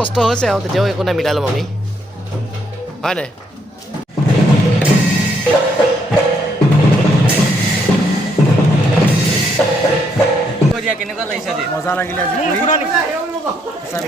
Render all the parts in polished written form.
কষ্ট হৈছে আৰু তেতিয়াও একো নাই, মিলাই ল'ম আমি, হয় নাই? কেনেকুৱা লাগিছে? মজা লাগিলে আজি,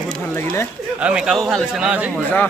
বহুত ভাল লাগিলে আৰু মেকআপো ভাল হৈছে ন আজি? মজা।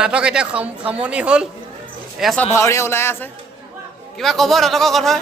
নাটক এতিয়া সামৰণি হ'ল, এয়া চব ভাৱৰীয়া ওলাই আছে, কিবা ক'ব নাটকৰ কথা?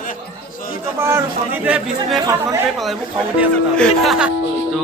তো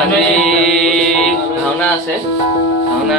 আমি ভাওনা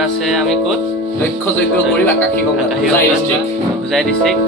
আছে আমি ক'ত? লক্ষ্যযজ্ঞ কৰি হোজাই ডিষ্ট্ৰিক্ট।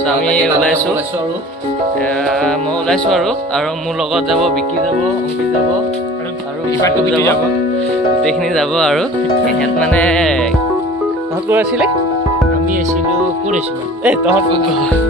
চ' আমি ওলাইছোঁ মই ওলাইছোঁ আৰু মোৰ লগত যাব বিকি যাব, অংকিত যাব আৰু যাব, গোটেইখিনি যাব আৰু সিহঁত মানে তহঁত ক'ত আছিলে? আমি আছিলোঁ ক'ত আছিলোঁ? এই তহঁত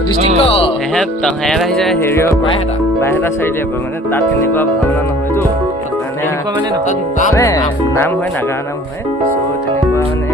ডিষ্ট্ৰিক্ট সিহঁত আহিছে হেৰিয়ৰ প্ৰায়হেটা চাৰিআলিৰ পৰা, মানে তাত তেনেকুৱা ভাওনা নহয়তো, নাম হয় নাগাৰা নাম হয়। চ' তেনেকুৱা মানে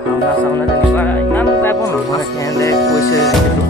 ভাওনা চাওনা তেনেকুৱা ইমান টাইপৰ নহয়, সিহঁতে কৈছে যিহেতু,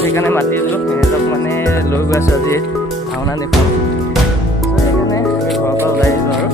সেইকাৰণে মাতি দিলোঁ সিহঁতক মানে লৈ গৈ আছোঁ আজি ভাওনা দেখুৱাম। চ' সেইকাৰণে আমি ঘৰৰ পৰা ওলাই আহিলোঁ আৰু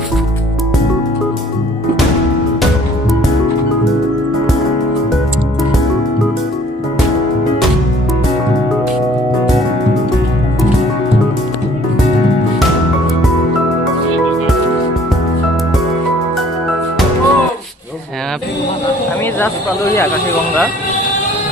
আমি জাষ্ট পালোঁহি আকাশী গংগা,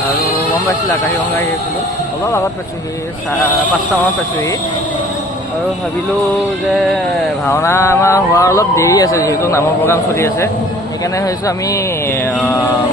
আৰু গম পাইছিলোঁ আকাশী গংগা আহি আছিলোঁ, অলপ আগত পাইছোঁহি, 5টামানত পাইছোঁহি, আৰু ভাবিলোঁ যে ভাওনা আমাৰ হোৱা অলপ দেৰি আছে, যিহেতু নামৰ প্ৰগ্ৰাম চলি আছে, সেইকাৰণে ভাবিছোঁ আমি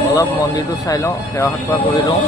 অলপ মন্দিৰটো চাই লওঁ, সেৱা সৎকাৰ কৰি লওঁ।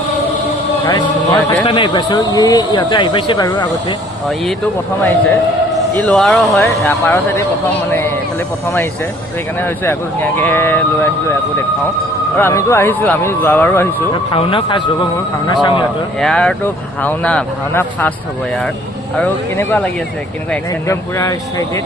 ইয়াতে আহি পাইছে বাৰু আগতে। ইটো প্ৰথম আহিছে, ই লোৱাৰো হয়, আপাৰৰ চাইডে প্ৰথম মানে এইফালে প্ৰথম আহিছে, ত' সেইকাৰণে ভাবিছোঁ একো ধুনীয়াকৈ লৈ আহিছোঁ, একো দেখাওঁ। আৰু আমিতো আহিছোঁ, আমি যোৱাবাৰো আহিছোঁ। ভাওনা ফাৰ্ষ্ট হ'ব মোৰ, ভাওনা চাম ইয়াতে। ইয়াৰতো ভাওনা ফাৰ্ষ্ট হ'ব ইয়াৰ। আৰু কেনেকুৱা লাগি আছে, কেনেকুৱা একদম পূৰা এক্সাইটেড।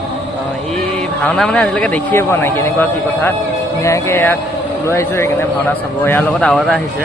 ই ভাওনা মানে আজিলৈকে দেখিয়ে পোৱা নাই, কেনেকুৱা কি কথা, ধুনীয়াকৈ ইয়াক লৈ আহিছোঁ, সেইকাৰণে ভাওনা চাব। ইয়াৰ লগত আৰু এটা আহিছে,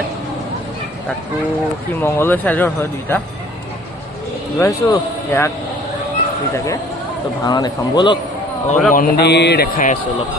তাকো সি মংগলদৈ চাইডৰ হয়, দুইটা লৈ আহিছোঁ ইয়াক দুইটাকে, ত' ভাওনা দেখাম ব'লক, মন্দিৰ দেখাই আছোঁ অলপ।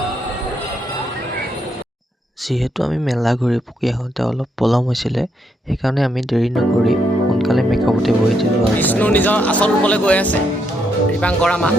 যিহেতু আমি মেলা ঘূৰি পকি আহোঁতে অলপ পলম হৈছিলে, সেইকাৰণে আমি দেৰি নকৰি সোনকালে মেকআপতে বহি দিলোঁ। বিষ্ণু নিজৰ আচল ৰূপলৈ গৈ আছে, দীপাংকৰ আমা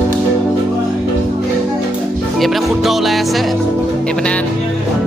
এইপিনে সূত্ৰ ওলাই আছে, এইপিনে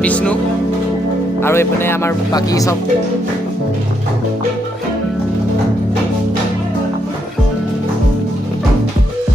বিষ্ণু, আৰু এইপিনে আমাৰ বাকী চব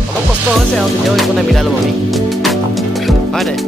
অলপ কষ্ট হৈছে আৰু তেতিয়াও একো নাই, মিলাই ল'ম আমি, হয় নাই?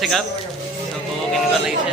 চেকআপ ক'ব কেনেকুৱা লাগিছে।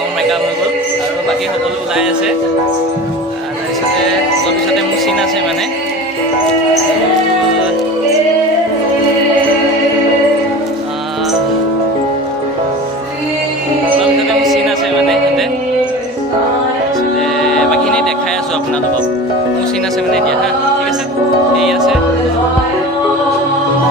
মোৰ মেকআপ হৈ গ'ল আৰু বাকী সকলো ওলাই আছে। তাৰপিছতে অলপ পিছতে মোৰ চিন আছে মানে তাৰপিছতে বাকীখিনি দেখাই আছোঁ আপোনালোকক। মোৰ চিন আছে মানে এতিয়া হা, ঠিক আছে, এই আছে।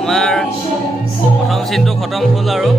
আমাৰ প্ৰথম চিনটো খতম হ'ল আৰু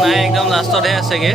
নাই একদম লাষ্টতহে আছেগে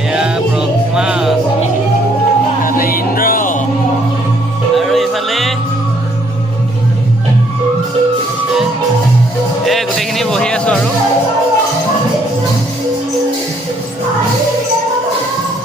এয়া ব্ৰহ্মা তাতে ইন্দ্ৰ আৰু এইফালে গোটেইখিনি বহি আছো আৰু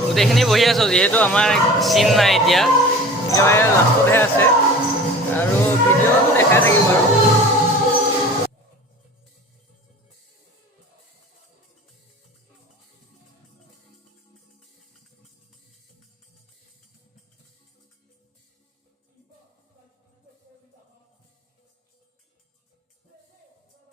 গোটেইখিনি বহি আছো যিহেতু আমাৰ চিন নাই এতিয়া লাষ্টতহে আছে আৰু ভিডিঅ'টো দেখাই থাকিম বাৰু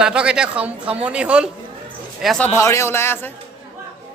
নাটক এতিয়া সামৰণি হ'ল এয়া চব ভাৱৰীয়া ওলাই আছে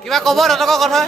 কিবা ক'ব নাটকৰ কথা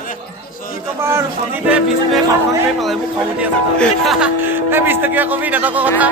বিষ্ণু কিবা কবি নাটকৰ কথা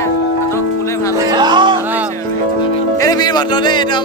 এই বীৰ ভদ্ৰ দেই এইটো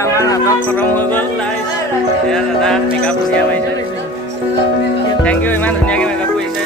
আমাৰ নাটক খতম হৈ গ'ল এয়া দাদা মেকআপ ধুনীয়া মাৰিছে থেংক ইউ ইমান ধুনীয়াকৈ মেকআপ কৰিছে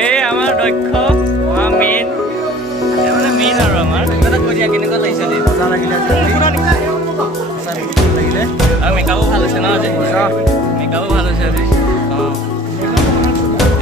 এই আমাৰ দক্ষ মেইন মেইন আৰু আমাৰ কেনেকুৱা লাগিছে আৰু মেকআপো ভাল হৈছে ন আজি মেকআপো ভাল হৈছে আজি অঁ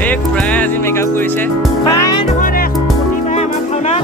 এই খুৰাই আজি মেকআপ কৰিছে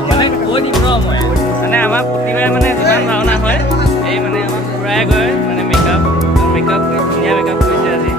মানে কৈ দিম ন মই মানে আমাৰ প্ৰতিবাৰে মানে যিমান ভাওনা হয় এই মানে আমাৰ খুৰাই গৈ মানে মেকআপ মেকআপ কৰি ধুনীয়া মেকআপ কৰিছে আজি